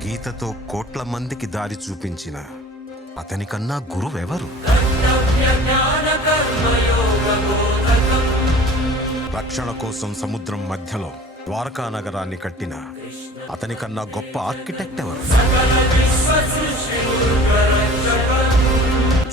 గీతతో కోట్ల మందికి దారి చూపించిన అతనికన్నా గురువెవరు? రక్షణ కోసం సముద్రం మధ్యలో ద్వారకా నగరాన్ని కట్టిన అతనికన్నా గొప్ప ఆర్కిటెక్ట్ ఎవరు?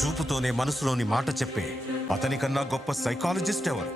చూపుతోనే మనసులోని మాట చెప్పే అతనికన్నా గొప్ప సైకాలజిస్ట్ ఎవరు?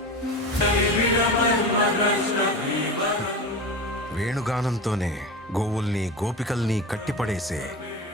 వేణుగానంతోనే గోవుల్ని గోపికల్ని కట్టిపడేసే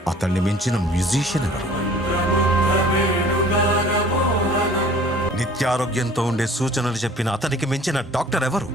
అతన్ని మించిన మ్యూజిషియన్ ఎవరు? నిత్యారోగ్యంతో ఉండే సూచనలు చెప్పిన అతనికి మించిన డాక్టర్ ఎవరు?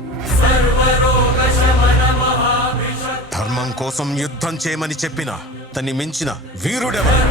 ధర్మం కోసం యుద్ధం చేయమని చెప్పిన అతన్ని మించిన వీరుడెవరు?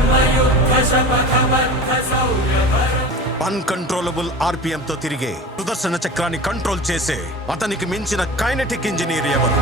అన్కంట్రోలబుల్ ఆర్పిఎం తో తిరిగే సుదర్శన చక్రాన్ని కంట్రోల్ చేసే అతనికి మించిన కైనెటిక్ ఇంజనీర్ ఎవరు?